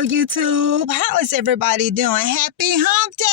Hello, YouTube. How is everybody doing? Happy hump day!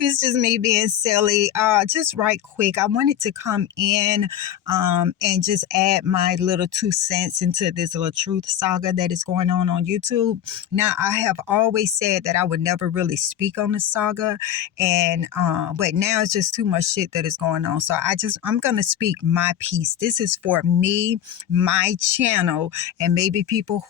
It's just me being silly. Just right quick, I wanted to come in and just add my little 2 cents into this Latruth saga that is going on YouTube. Now, I have always said that I would never really speak on the saga, and but now it's just too much shit that is going on. So I'm gonna speak my piece. This is for me, my channel, and maybe people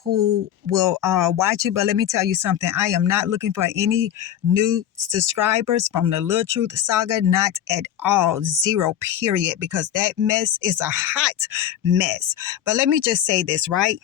who will watch it. But let me tell you something. I am not looking for any new subscribers from the Latruth saga, not at all. Zero, period, because that mess is a hot mess. But let me just say this, right?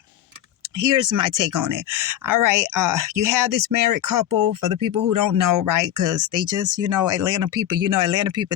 Here's my take on it. All right, you have this married couple. For the people who don't know, right, because they just, Atlanta people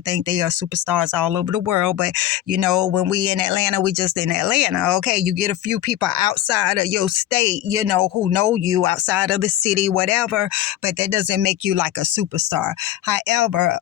think they are superstars all over the world. But, when we in Atlanta, we just in Atlanta, okay? You get a few people outside of your state, who know you outside of the city, whatever, but that doesn't make you like a superstar. However,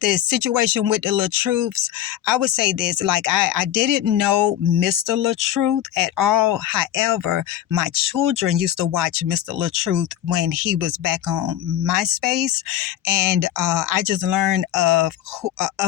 the situation with the Latruths, I would say this, like I didn't know Mr. Latruth at all. However, my children used to watch Mr. Latruth when he was back on MySpace, and I just learned of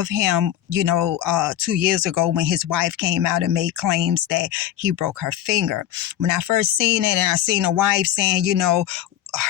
him, 2 years ago when his wife came out and made claims that he broke her finger. When I first seen it and I seen a wife saying,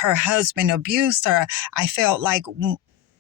her husband abused her, I felt like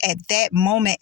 at that moment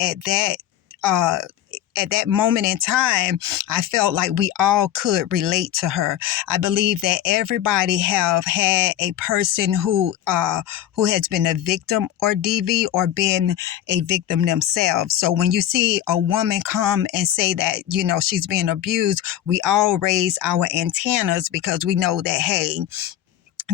in time, I felt like we all could relate to her. I believe that everybody have had a person who has been a victim or DV or been a victim themselves. So when you see a woman come and say that, she's being abused, we all raise our antennas because we know that, hey,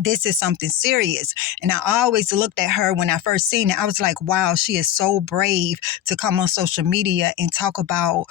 this is something serious. And I always looked at her when I first seen it. I was like, wow, she is so brave to come on social media and talk about,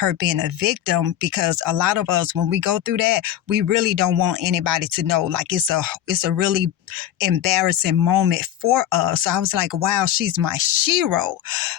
her being a victim, because a lot of us, when we go through that, we really don't want anybody to know. Like it's a really embarrassing moment for us. So I was like, wow, she's my shero.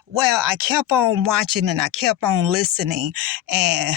Well, I kept on watching and I kept on listening, and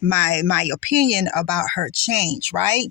my opinion about her changed, right?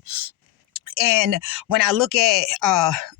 And when I look at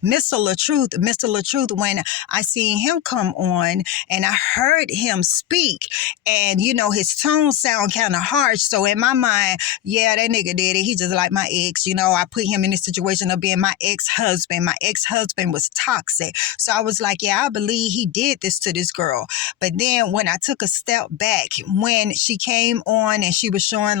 Mr. Latruth, when I seen him come on and I heard him speak, and his tone sound kind of harsh. So in my mind, yeah, that nigga did it. He just like my ex. I put him in this situation of being my ex-husband. My ex-husband was toxic. So I was like, yeah, I believe he did this to this girl. But then when I took a step back, when she came on and she was showing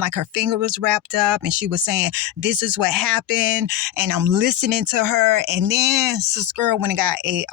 like her finger was wrapped up and she was saying, this is what happened, and I'm listening to her, and then this girl went and got a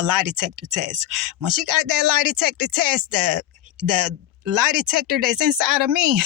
lie detector test. When she got that lie detector test, the lie detector that's inside of me,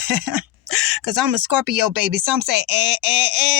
because I'm a Scorpio, baby. Some say,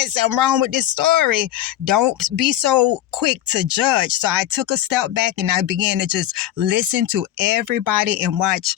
something wrong with this story. Don't be so quick to judge. So I took a step back and I began to just listen to everybody and watch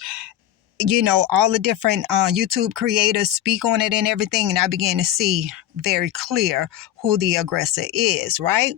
all the different YouTube creators speak on it and everything. And I began to see very clear who the aggressor is, right?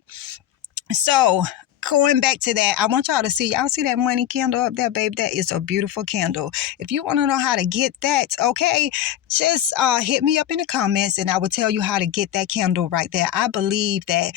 So going back to that, I want y'all to see, y'all see that money candle up there, babe? That is a beautiful candle. If you want to know how to get that, okay, just hit me up in the comments and I will tell you how to get that candle right there. I believe that,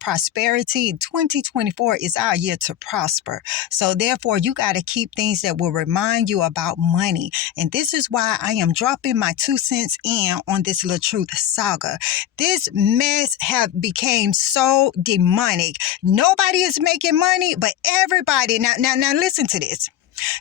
prosperity, 2024 is our year to prosper. So therefore, you got to keep things that will remind you about money. And this is why I am dropping my 2 cents in on this Latruth saga. This mess have became so demonic. Nobody is making money, but everybody. Now listen to this.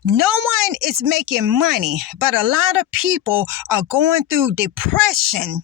No one is making money, but a lot of people are going through depression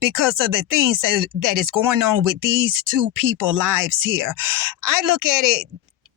because of the things that is going on with these two people lives here. I look at it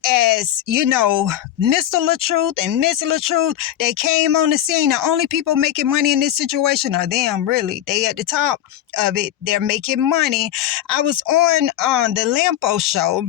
as, Mr. Latruth and Miss Latruth, they came on the scene. The only people making money in this situation are them, really. They at the top of it. They're making money. I was on the Lampo show,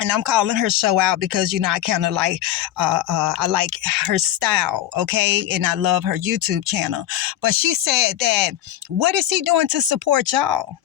and I'm calling her show out because, I kind of like, I like her style, okay? And I love her YouTube channel. But she said that, what is he doing to support y'all?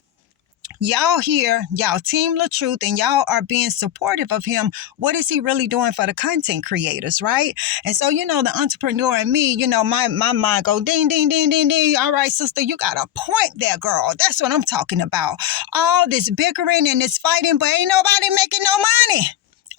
y'all here, y'all team Latruth, and y'all are being supportive of him. What is he really doing for the content creators, right? And so, the entrepreneur and me, my mind go ding, ding, ding, ding, ding. All right, sister, you got a point there, girl. That's what I'm talking about. All this bickering and this fighting, but ain't nobody making no money.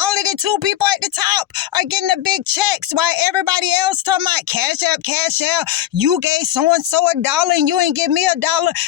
Only the two people at the top are getting the big checks while everybody else talking about cash out, cash out. You gave so-and-so $1 and you ain't give me $1.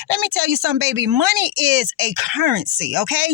Let me tell you something, baby. Money is a currency, okay?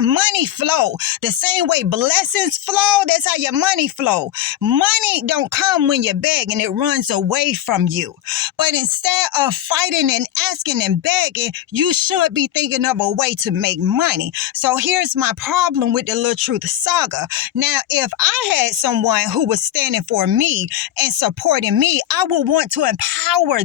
Money flow the same way blessings flow. That's how your money flow. Money don't come when you beg and it runs away from you. But instead of fighting and asking and begging, you should be thinking of a way to make money. So here's my problem with the Latruth saga. Now, if I had someone who was standing for me and supporting me, I would want to empower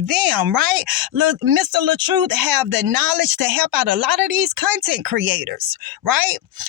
them, right? Mr. Latruth have the knowledge to help out a lot of these content creators, right?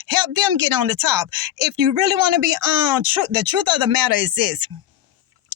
Help them get on the top. If you really want to be on the truth of the matter is this,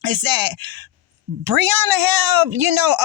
is that Brianna have,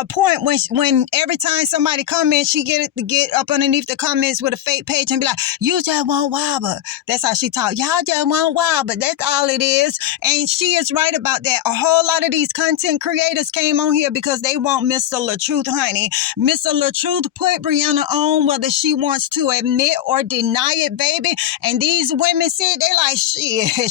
a point when every time somebody comments, she get up underneath the comments with a fake page and be like, you just want wobble. That's how she talk. Y'all just want wobble. That's all it is. And she is right about that. A whole lot of these content creators came on here because they want Mr. Latruth, honey. Mr. Latruth put Brianna on whether she wants to admit or deny it, baby. And these women said, they like, shit,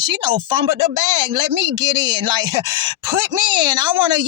she no fumble the bag. Let me get in. Like, put me in. I want to,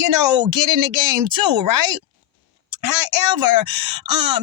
get in the game too, right? However,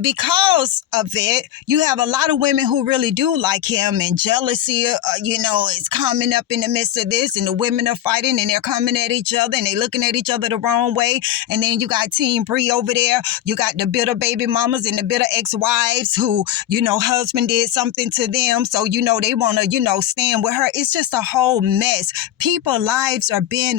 because of it, you have a lot of women who really do like him, and jealousy, is coming up in the midst of this, and the women are fighting, and they're coming at each other, and they're looking at each other the wrong way. And then you got Team Bree over there. You got the bitter baby mamas and the bitter ex-wives who, husband did something to them, so, they want to, stand with her. It's just a whole mess. People's lives are being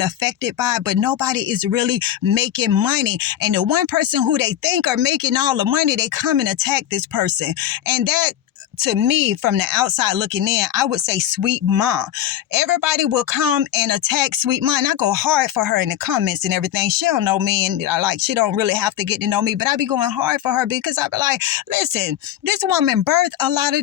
affected by it, but nobody is really making money. And the one person who they think are making all the money, they come and attack this person. And that, to me, from the outside looking in, I would say Sweet Ma. Everybody will come and attack Sweet Ma, and I go hard for her in the comments and everything. She don't know me, and she don't really have to get to know me, but I be going hard for her because I be like, listen, this woman birthed a lot of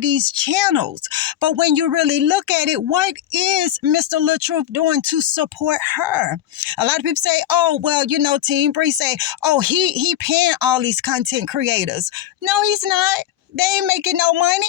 these channels. But when you really look at it, what is Mr. Latruth doing to support her? A lot of people say, oh, well, Team Bree say, oh, he paying all these content creators. No, he's not. They ain't making no money.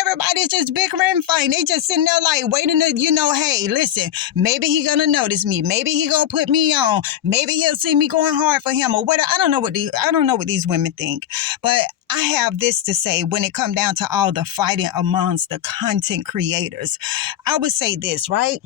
Everybody's just bickering and fighting. They just sitting there like waiting to, hey, listen, maybe he gonna notice me. Maybe he gonna put me on. Maybe he'll see me going hard for him or what. I don't know what these women think. But I have this to say when it come down to all the fighting amongst the content creators. I would say this, right?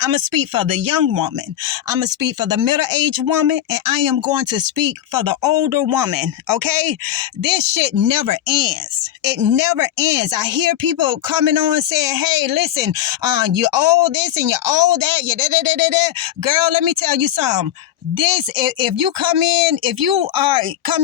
I'm going to speak for the young woman. I'm going to speak for the middle-aged woman, and I am going to speak for the older woman, okay? This shit never ends. It never ends. I hear people coming on saying, hey, listen, you owe this and you owe that, you da-da-da-da-da. Girl, let me tell you something. If you come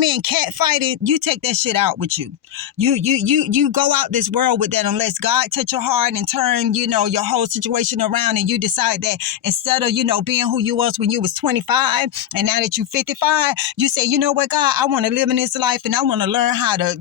in cat fighting, you take that shit out with you. You go out this world with that unless God touch your heart and turn, your whole situation around, and you decide that instead of, being who you was when you was 25 and now that you 55, you say, you know what, God, I want to live in this life and I want to learn how to,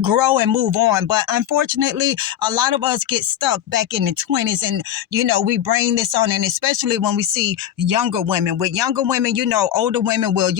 grow and move on. But unfortunately, a lot of us get stuck back in the 20s, and we bring this on, and especially when we see younger women. With younger women, older women will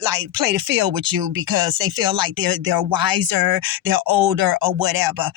like play the field with you because they feel like they're wiser, they're older, or whatever.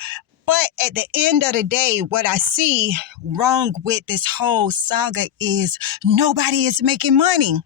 But at the end of the day, what I see wrong with this whole saga is nobody is making money.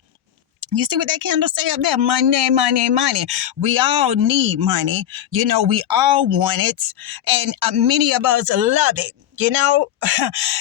You see what that candle say up there? Money, money, money. We all need money. We all want it. And many of us love it.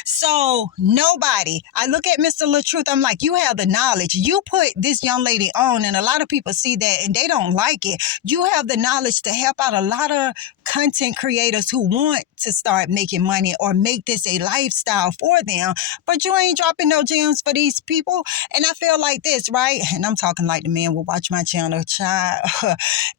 So nobody, I look at Mr. Latruth, I'm like, you have the knowledge. You put this young lady on, and a lot of people see that and they don't like it. You have the knowledge to help out a lot of content creators who want to start making money or make this a lifestyle for them, but you ain't dropping no gems for these people. And I feel like this, right? And I'm talking like the man will watch my channel, child.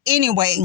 Anyway,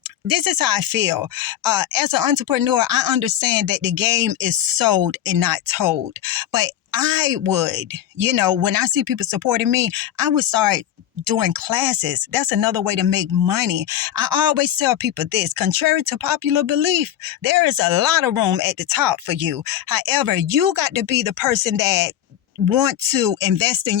this is how I feel. As an entrepreneur, I understand that the game is sold and not told. But I would, when I see people supporting me, I would start doing classes. That's another way to make money. I always tell people this: contrary to popular belief, there is a lot of room at the top for you. However, you got to be the person that want to invest in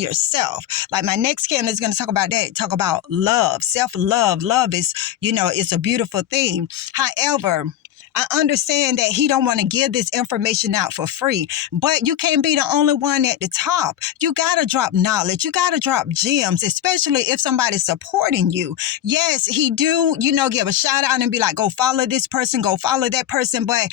yourself. Like my next candle is going to talk about that, talk about love, self-love. Love is, it's a beautiful thing. However, I understand that he don't want to give this information out for free, but you can't be the only one at the top. You got to drop knowledge. You got to drop gems, especially if somebody's supporting you. Yes, he do, give a shout out and be like, go follow this person, go follow that person. But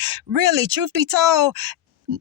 really, truth be told,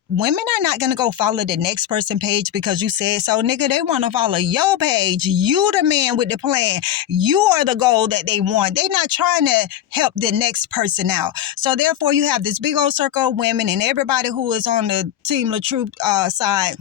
women are not going to go follow the next person page because you said so, nigga. They want to follow your page. You the man with the plan. You are the goal that they want. They're not trying to help the next person out. So therefore, you have this big old circle of women, and everybody who is on the Team Latruth side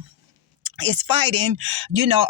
is fighting,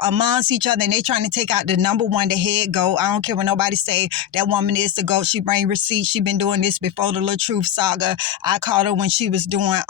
amongst each other, and they trying to take out the number one, the head goat. I don't care what nobody say. That woman is the goat. She bring receipts. She been doing this before the Latruth saga. I caught her when she was doing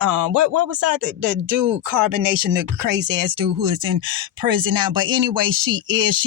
what was that? The dude, Carbonation, the crazy ass dude who is in prison now. But anyway, she is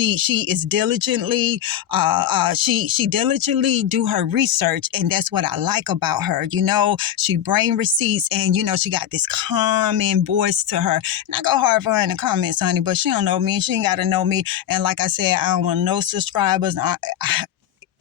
diligently, she diligently do her research, and that's what I like about her. She bring receipts, and she got this calming voice to her. And I go hard for her in the comments, honey, but she don't know me. She ain't got to know me. And like I said, I don't want no subscribers.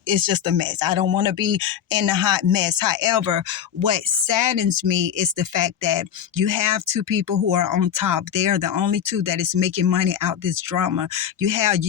It's just a mess. I don't want to be in the hot mess. However, what saddens me is the fact that you have two people who are on top. They are the only two that is making money out this drama. You have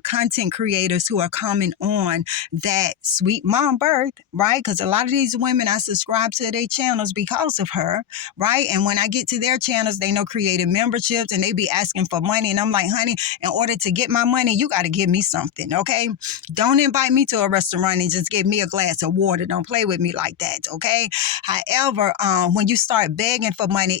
content creators who are coming on that sweet mom birth, right? Because a lot of these women, I subscribe to their channels because of her, right? And when I get to their channels, they know creative memberships, and they be asking for money. And I'm like, honey, in order to get my money, you got to give me something, okay? Don't invite me to a restaurant and just give me a glass of water. Don't play with me like that, okay? However, when you start begging for money,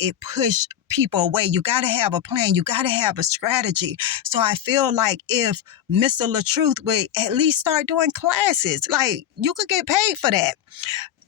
it push people away. You got to have a plan. You got to have a strategy. So I feel like if Mr. Latruth would at least start doing classes, like you could get paid for that.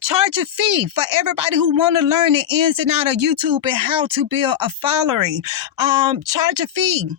Charge a fee for everybody who want to learn the ins and out of YouTube and how to build a following. Charge a fee.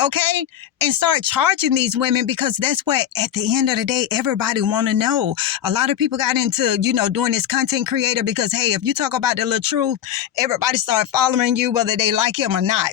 Okay, and start charging these women, because that's what at the end of the day everybody want to know. A lot of people got into doing this content creator because, hey, if you talk about the little truth, everybody start following you whether they like him or not.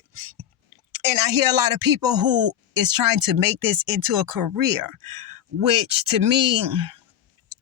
And I hear a lot of people who is trying to make this into a career, which to me,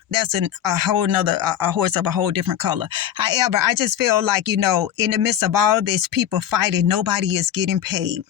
that's a whole nother a horse of a whole different color. However, I just feel like, in the midst of all this people fighting, nobody is getting paid.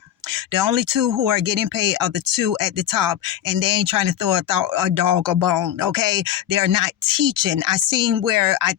The only two who are getting paid are the two at the top, and they ain't trying to throw a dog a bone, okay? They're not teaching. I seen where I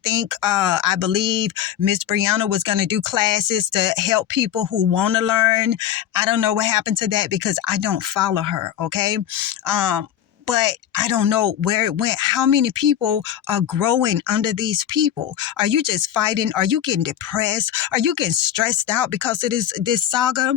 believe Miss Brianna was going to do classes to help people who want to learn. I don't know what happened to that because I don't follow her, okay? But I don't know where it went. How many people are growing under these people? Are you just fighting? Are you getting depressed? Are you getting stressed out because of this saga?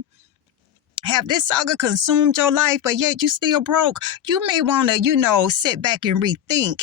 Have this saga consumed your life, but yet you still broke? You may want to, sit back and rethink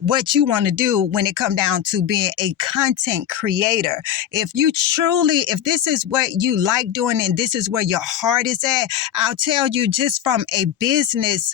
what you want to do when it comes down to being a content creator. If this is what you like doing and this is where your heart is at, I'll tell you just from a business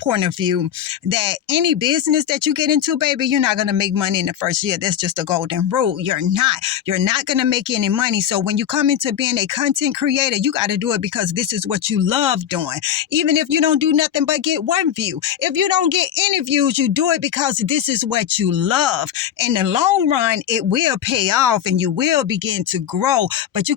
point of view that any business that you get into, baby, you're not going to make money in the first year. That's just a golden rule. You're not going to make any money. So when you come into being a content creator, you got to do it because this is what you love doing. Even if you don't do nothing but get one view. If you don't get any views, you do it because this is what you love. In the long run, it will pay off and you will begin to grow. But you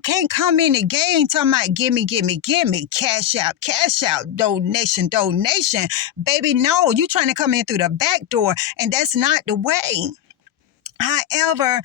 can't come in the game talking about gimme, cash out, donation. Baby, no, you trying to come in through the back door, and that's not the way. However,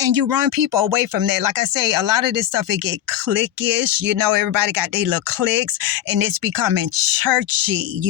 and you run people away from that. Like I say, a lot of this stuff, it get cliquish. Everybody got their little cliques, and it's becoming churchy.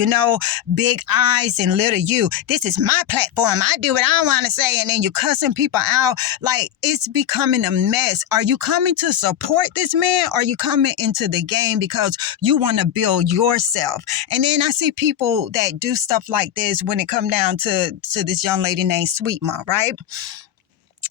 Big eyes and little you. This is my platform. I do what I want to say, and then you cussing people out. Like, it's becoming a mess. Are you coming to support this man, or are you coming into the game because you want to build yourself? And then I see people that do stuff like this when it come down to this young lady named Sweet Mom, right?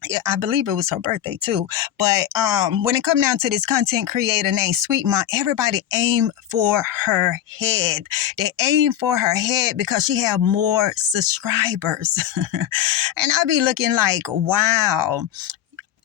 Yeah, I believe it was her birthday too. But when it come down to this content creator named Sweet Mom, everybody aim for her head. They aim for her head because she have more subscribers. And I be looking like, wow,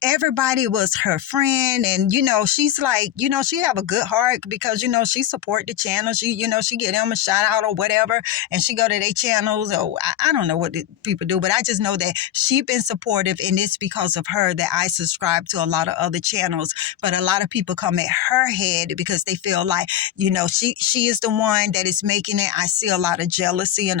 everybody was her friend, and she's like, she have a good heart because she support the channel. She get them a shout out or whatever, and she go to their channels, or I don't know what the people do, but I just know that she been supportive, and it's because of her that I subscribe to a lot of other channels. But a lot of people come at her head because they feel like she is the one that is making it. I see a lot of jealousy and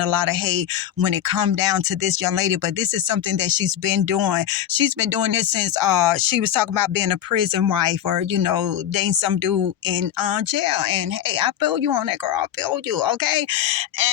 a lot of hate when it come down to this young lady, but this is something that she's been doing. She's been doing this since she was talking about being a prison wife, or dating some dude in jail. And hey, I feel you on that, girl. I feel you, okay?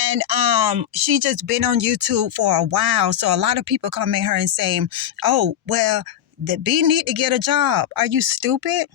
And she just been on YouTube for a while, so a lot of people come at her and say, "Oh, well, the B need to get a job." Are you stupid?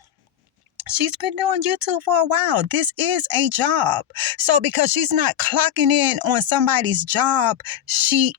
She's been doing YouTube for a while. This is a job. So because she's not clocking in on somebody's job, she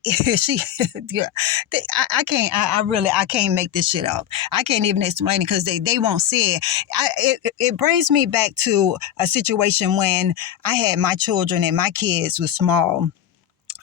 yeah, I really I can't make this shit up. I can't even explain it because they won't see it. It brings me back to a situation when I had my children and my kids were small.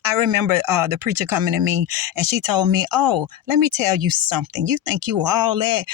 I remember the preacher coming to me, and she told me, "Oh, let me tell you something. You think you all that,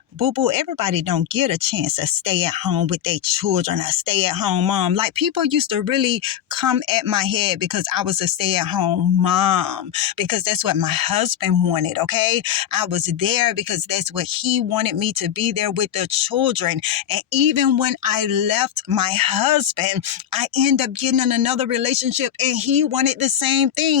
boo boo? Everybody don't get a chance to stay at home with their children. A stay at home mom. Like people used to really come at my head because I was a stay at home mom, because that's what my husband wanted. Okay, I was there because that's what he wanted me to be there with the children. And even when I left my husband, I ended up getting in another relationship, and he wanted the same thing.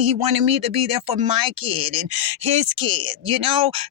He wanted me to be there for my kid and his kid.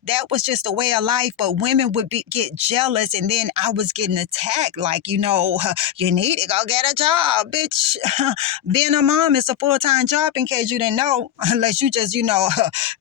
That was just a way of life. But women would get jealous, and then I was getting attacked like, you need to go get a job, bitch. Being a mom is a full-time job, in case you didn't know, unless you just,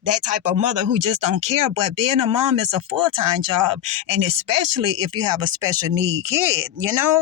that type of mother who just don't care. But being a mom is a full-time job, and especially if you have a special need kid.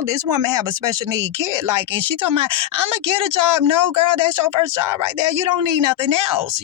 This woman have a special need kid, like, and she told me, I'm gonna get a job. No, girl, that's your first job right there. You don't need nothing else.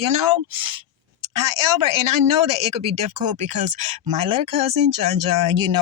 However, and I know that it could be difficult because my little cousin John,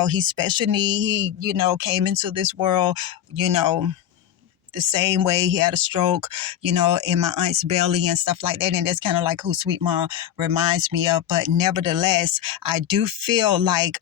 he's special need. Came into this world, the same way he had a stroke, in my aunt's belly and stuff like that. And that's kind of like who Sweet Mom reminds me of. But nevertheless, I do feel like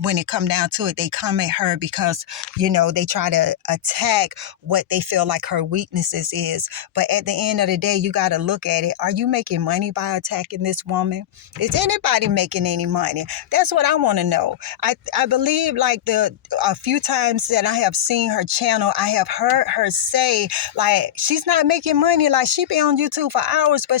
when it come down to it, they come at her because, they try to attack what they feel like her weaknesses is. But at the end of the day, you got to look at it. Are you making money by attacking this woman? Is anybody making any money? That's what I want to know. I believe like a few times that I have seen her channel, I have heard her say like she's not making money. Like she be on YouTube for hours, but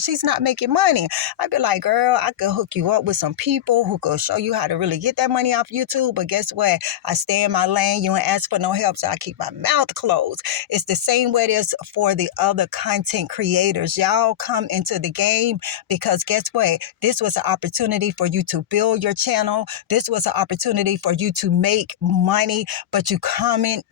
she's not making money. I'd be like, girl, I could hook you up with some people who could show you how to really get that money off YouTube. But guess what? I stay in my lane. You don't ask for no help, so I keep my mouth closed. It's the same way it is for the other content creators. Y'all come into the game because guess what? This was an opportunity for you to build your channel. This was an opportunity for you to make money, but you coming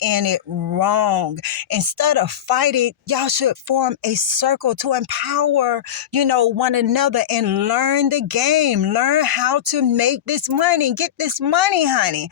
in it wrong. Instead of fighting, y'all should form a circle to empower, one another and learn the game. Learn how to make this money. Get this money, honey.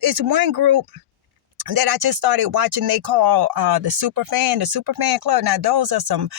It's one group that I just started watching. They call the Superfan Club. Now those are some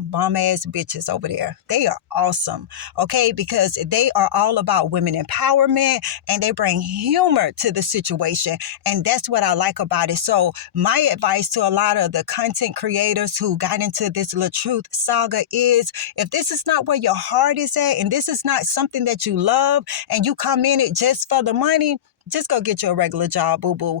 bum ass bitches over there. They are awesome, okay, because they are all about women empowerment and they bring humor to the situation, and that's what I like about it. So my advice to a lot of the content creators who got into this Latruth saga is, if this is not where your heart is at, and this is not something that you love, and you come in it just for the money, just go get you a regular job, boo-boo,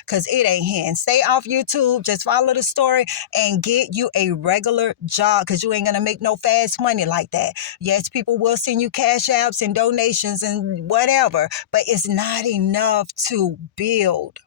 because it ain't here. Stay off YouTube. Just follow the story and get you a regular job, because you ain't going to make no fast money like that. Yes, people will send you cash apps and donations and whatever, but it's not enough to build.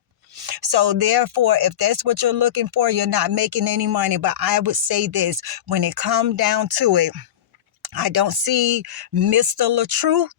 So therefore, if that's what you're looking for, you're not making any money. But I would say this, when it come down to it, I don't see Mr. Latruth,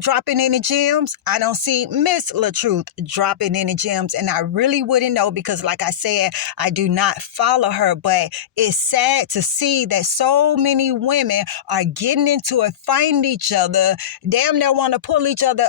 dropping any gems. I don't see Miss Latruth dropping any gems. And I really wouldn't know because, like I said, I do not follow her. But it's sad to see that so many women are getting into it, fighting each other, damn near want to pull each other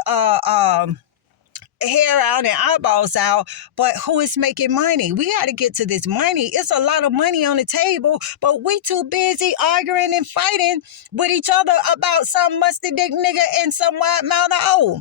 hair out and eyeballs out, but who is making money? We got to get to this money. It's a lot of money on the table, but we too busy arguing and fighting with each other about some musty dick nigga and some wide mouth hoe.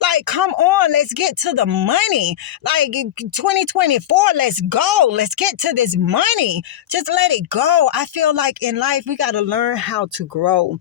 Like, come on, let's get to the money. Like 2024, let's go. Let's get to this money. Just let it go. I feel like in life, we got to learn how to grow.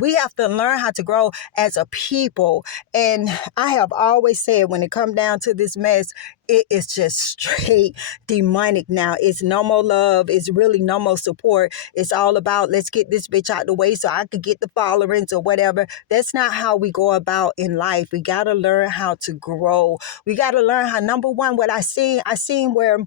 We have to learn how to grow as a people. And I have always said when it comes down to this mess, it is just straight demonic now. It's no more love. It's really no more support. It's all about let's get this bitch out the way so I could get the followers or whatever. That's not how we go about in life. We got to learn how to grow. We got to learn how, number one, what I seen where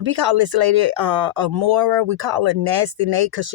we call this lady Amora. We call her Nasty Nate because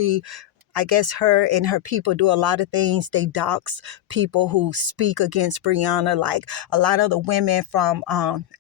I guess her and her people do a lot of things. They dox people who speak against Brianna. Like a lot of the women from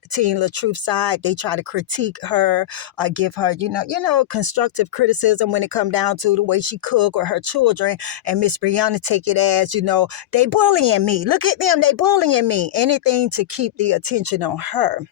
Team Latruth's side, they try to critique her or give her, constructive criticism when it come down to the way she cook or her children. And Miss Brianna take it as, they bullying me. Look at them, they bullying me. Anything to keep the attention on her.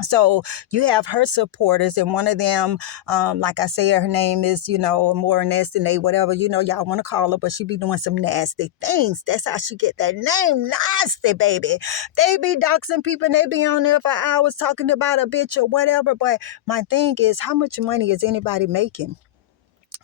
So you have her supporters, and one of them, like I say, her name is, more nasty than they, whatever, y'all want to call her, but she be doing some nasty things. That's how she get that name, Nasty, baby. They be doxing people, and they be on there for hours talking about a bitch or whatever. But my thing is, how much money is anybody making?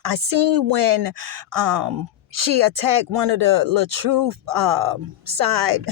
I seen when she attacked one of the Latruth side,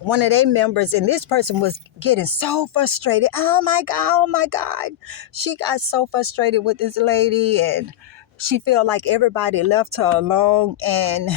one of their members, and this person was getting so frustrated. Oh my God, oh my God. She got so frustrated with this lady, and she felt like everybody left her alone, and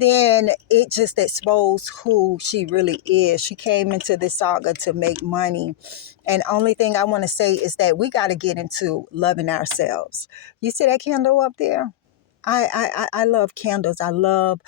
then it just exposed who she really is. She came into this saga to make money. And only thing I want to say is that we got to get into loving ourselves. You see that candle up there? I love candles. I love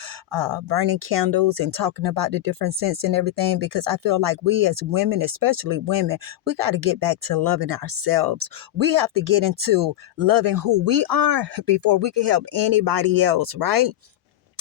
burning candles and talking about the different scents and everything because I feel like we as women, especially women, we got to get back to loving ourselves. We have to get into loving who we are before we can help anybody else, right?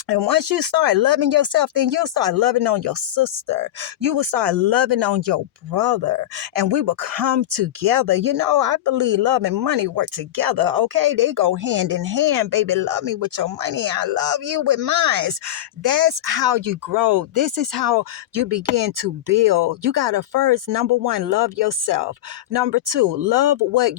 And once you start loving yourself, then you'll start loving on your sister. You will start loving on your brother. And we will come together. I believe love and money work together, okay? They go hand in hand, baby. Love me with your money. I love you with mine. That's how you grow. This is how you begin to build. You got to first, number one, love yourself. Number two, love what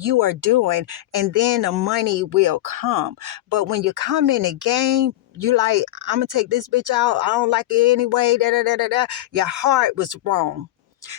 you are doing. And then the money will come. But when you come in the game, you like, I'm going to take this bitch out. I don't like it anyway. Da, da, da, da, da. Your heart was wrong.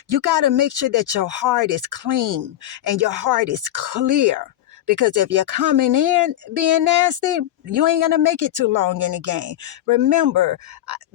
You got to make sure that your heart is clean and your heart is clear. Because if you're coming in being nasty, you ain't going to make it too long in the game. Remember,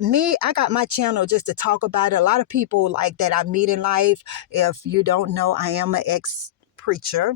I got my channel just to talk about it. A lot of people like that I meet in life. If you don't know, I am an ex-preacher.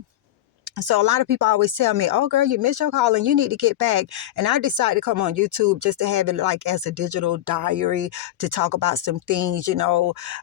So a lot of people always tell me, oh, girl, you missed your calling. You need to get back. And I decided to come on YouTube just to have it like as a digital diary to talk about some things,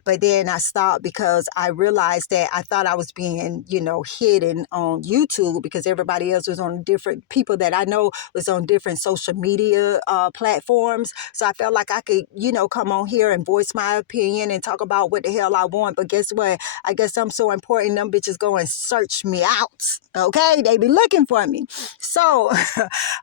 But then I stopped because I realized that I thought I was being, hidden on YouTube because everybody else was on different, people that I know was on different social media platforms. So I felt like I could, come on here and voice my opinion and talk about what the hell I want. But guess what? I guess I'm so important, them bitches go and search me out. Okay, they be looking for me. So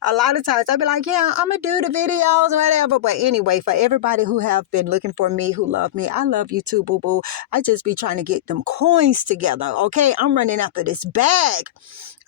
a lot of times I be like, yeah, I'm going to do the videos, whatever. But anyway, for everybody who have been looking for me, who love me, I love you too, boo-boo. I just be trying to get them coins together. Okay, I'm running after this bag.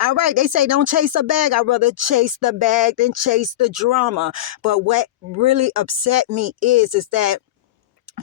All right, they say don't chase a bag. I'd rather chase the bag than chase the drama. But what really upset me is that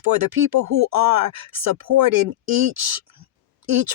for the people who are supporting each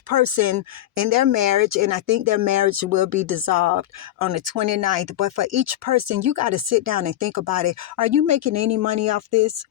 person in their marriage, and I think their marriage will be dissolved on the 29th. But for each person, you got to sit down and think about it. Are you making any money off this?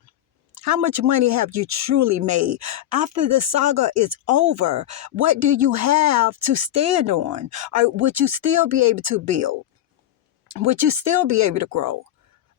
How much money have you truly made? After the saga is over, what do you have to stand on? Or would you still be able to build? would you still be able to grow?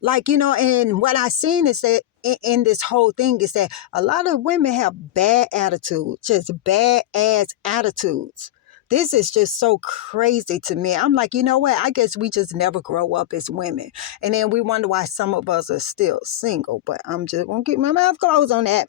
Like, and what I seen is that in this whole thing is that a lot of women have bad attitudes, just bad ass attitudes. This is just so crazy to me. I'm like, you know what? I guess we just never grow up as women. And then we wonder why some of us are still single. But I'm just going to keep my mouth closed on that.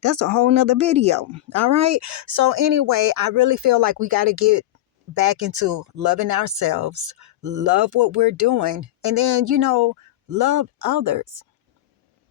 That's a whole nother video. All right. So anyway, I really feel like we got to get back into loving ourselves, love what we're doing, and then, love others.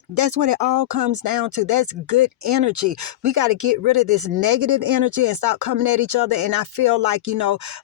That's what it all comes down to. That's good energy. We got to get rid of this negative energy and stop coming at each other. And I feel like,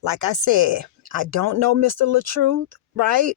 like I said, I don't know Mr. Latruth, right?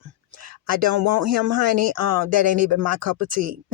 I don't want him, honey. That ain't even my cup of tea.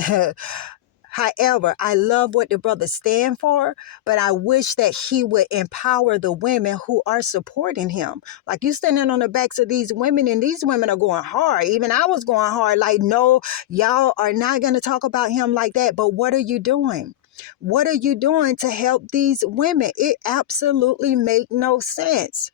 However, I love what the brothers stand for, but I wish that he would empower the women who are supporting him. Like, you standing on the backs of these women, and these women are going hard. Even I was going hard. Like, no, y'all are not going to talk about him like that. But what are you doing? What are you doing to help these women? It absolutely make no sense.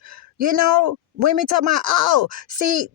Women talking about, oh, see,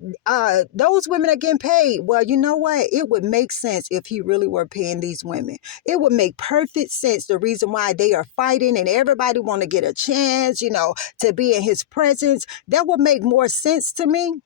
those women are getting paid. Well, you know what? It would make sense if he really were paying these women. It would make perfect sense, the reason why they are fighting and everybody want to get a chance, to be in his presence. That would make more sense to me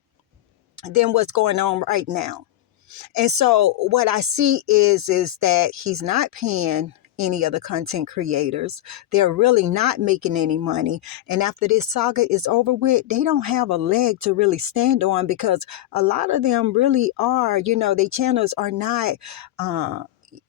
than what's going on right now. And so what I see is that he's not paying any of the content creators. They're really not making any money. And after this saga is over with, they don't have a leg to really stand on, because a lot of them really are, their channels are not,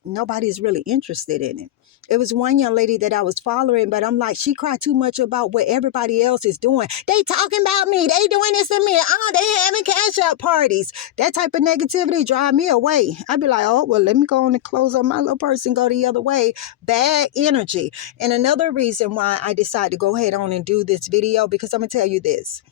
nobody's really interested in it. It was one young lady that I was following, but I'm like, she cried too much about what everybody else is doing. They talking about me. They doing this to me. Oh, they having cash out parties. That type of negativity drive me away. I'd be like, oh, well, let me go on and close up my little purse and go the other way. Bad energy. And another reason why I decided to go ahead on and do this video, because I'm going to tell you this.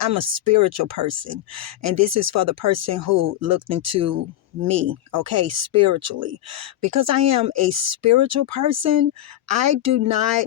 I'm a spiritual person, and this is for the person who looked into me, okay, spiritually. Because I am a spiritual person, I do not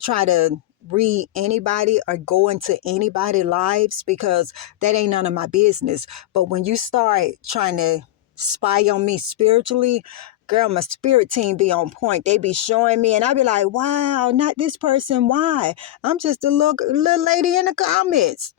try to read anybody or go into anybody's lives, because that ain't none of my business. But when you start trying to spy on me spiritually, girl, my spirit team be on point. They be showing me, and I be like, wow, not this person. Why? I'm just a little lady in the comments.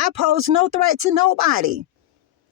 I pose no threat to nobody.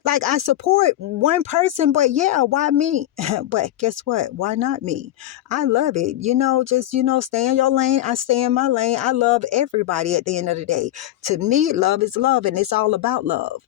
Like, I support one person, but yeah, why me? But guess what? Why not me? I love it. Just, stay in your lane. I stay in my lane. I love everybody at the end of the day. To me, love is love, and it's all about love.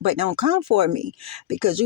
But don't come for me, because,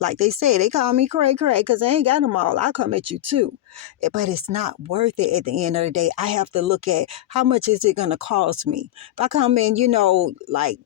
like they say, they call me cray because I ain't got them all. I'll come at you too. But it's not worth it at the end of the day. I have to look at how much is it going to cost me. If I come in, like,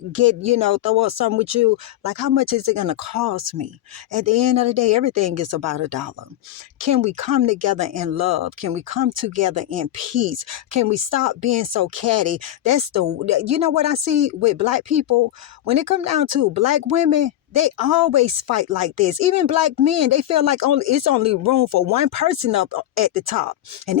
get, throw up something with you, like, how much is it going to cost me? At the end of the day, everything is about $1. Can we come together in love? Can we come together in peace? Can we stop being so catty? That's what I see with black people. When it comes down to black women, they always fight like this. Even black men, they feel like it's only room for one person up at the top. And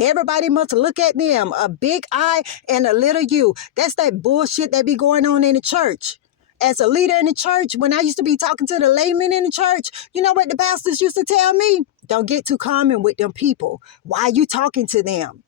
everybody must look at them, a big I and a little you. That's that bullshit that be going on in the church. As a leader in the church, when I used to be talking to the laymen in the church, you know what the pastors used to tell me? Don't get too common with them people. Why are you talking to them?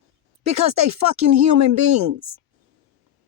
Because they fucking human beings.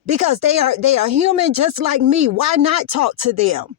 Because they are human just like me. Why not talk to them?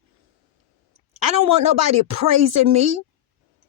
I don't want nobody praising me,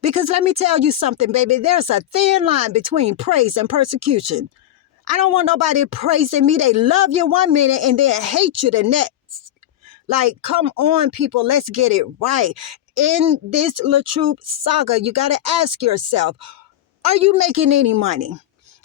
because let me tell you something, baby. There's a thin line between praise and persecution. I don't want nobody praising me. They love you one minute and then hate you the next. Like, come on, people. Let's get it right. In this Latruth saga, you got to ask yourself, are you making any money?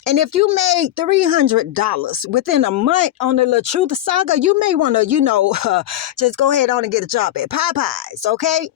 And if you made $300 within a month on the Latruth saga, you may want to, just go ahead on and get a job at Popeyes, okay?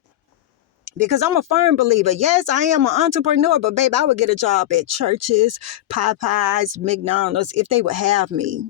Because I'm a firm believer. Yes, I am an entrepreneur, but babe, I would get a job at churches, Popeyes, McDonald's, if they would have me.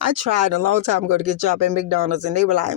I tried a long time ago to get a job at McDonald's, and they were like,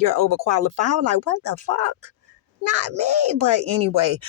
you're overqualified. I was like, what the fuck? Not me. But anyway,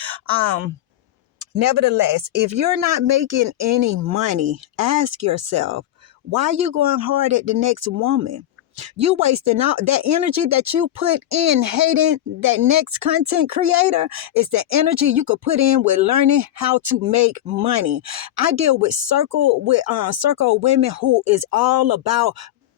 nevertheless, if you're not making any money, ask yourself, why are you going hard at the next woman? You wasting all that energy that you put in hating that next content creator is the energy you could put in with learning how to make money. I deal with circle of women who is all about,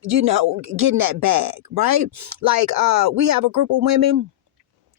getting that bag, right? Like we have a group of women,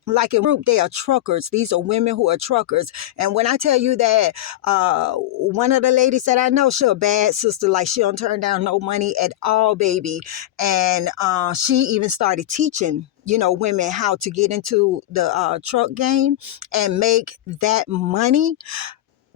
like a group, they are truckers. These are women who are truckers. And when I tell you that one of the ladies that I know, she a bad sister, like she don't turn down no money at all, baby. And she even started teaching, women how to get into the truck game and make that money.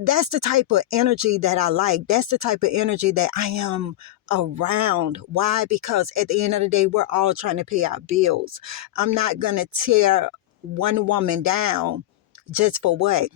That's the type of energy that I like. That's the type of energy that I am around. Why? Because at the end of the day, we're all trying to pay our bills. I'm not going to tear one woman down just for what?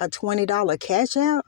A $20 cash out?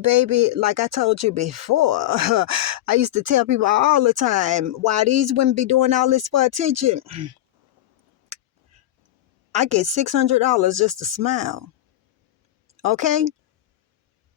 Baby, like I told you before, I used to tell people all the time, why these women be doing all this for attention? I get $600 just to smile. Okay?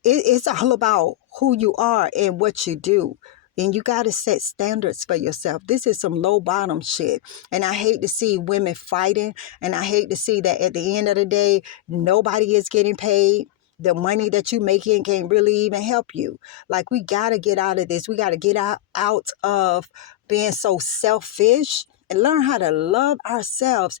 It's all about who you are and what you do. And you got to set standards for yourself. This is some low bottom shit. And I hate to see women fighting. And I hate to see that at the end of the day, nobody is getting paid. The money that you making can't really even help you. Like, we got to get out of this. We got to get out of being so selfish and learn how to love ourselves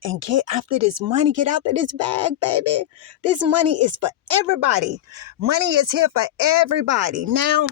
and get after this money. Get after this bag, baby. This money is for everybody. Money is here for everybody. Now,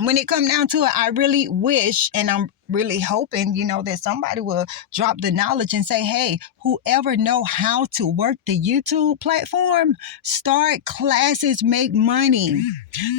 when it comes down to it, I really wish, and I'm really hoping, that somebody will drop the knowledge and say, hey, whoever know how to work the YouTube platform, start classes, make money.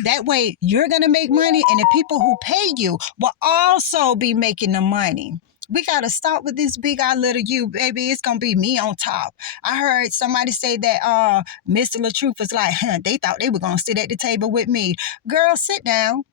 That way you're going to make money, and the people who pay you will also be making the money. We got to stop with this big I little you, baby. It's going to be me on top. I heard somebody say that Mr. Latruth was like, they thought they were going to sit at the table with me. Girl, sit down.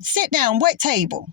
Sit down. What table?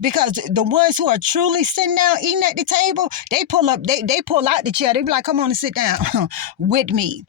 Because the ones who are truly sitting down eating at the table, they pull up, they pull out the chair. They be like, come on and sit down with me.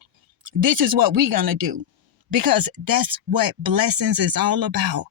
This is what we gonna do. Because that's what blessings is all about.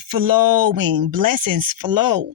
Flowing. Blessings flow.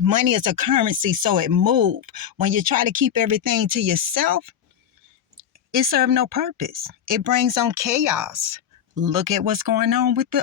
Money is a currency, so it moves. When you try to keep everything to yourself, it serves no purpose. It brings on chaos. Look at what's going on with the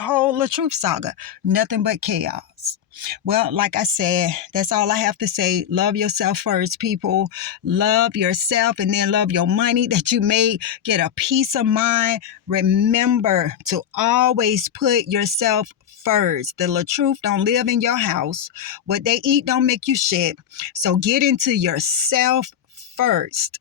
whole Latruth saga. Nothing but chaos. Well, like I said, that's all I have to say. Love yourself first, people. Love yourself, and then love your money that you made. Get a peace of mind. Remember to always put yourself first. The Latruth don't live in your house. What they eat don't make you shit. So get into yourself first,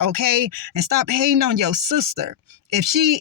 okay? And stop hating on your sister. If she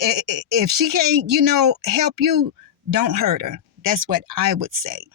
can't, help you, don't hurt her. That's what I would say.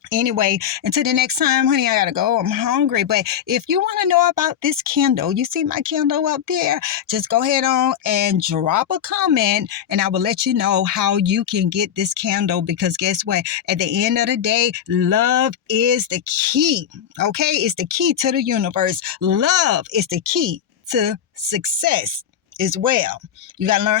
Anyway, until the next time, honey, I gotta go. I'm hungry. But if you want to know about this candle, you see my candle up there, just go ahead on and drop a comment, and I will let you know how you can get this candle. Because guess what? At the end of the day, love is the key. Okay? It's the key to the universe. Love is the key to success as well. You got to learn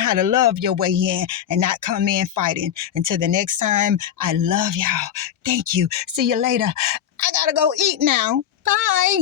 how to love your way in and not come in fighting. Until the next time, I love y'all. Thank you. See you later. I got to go eat now. Bye.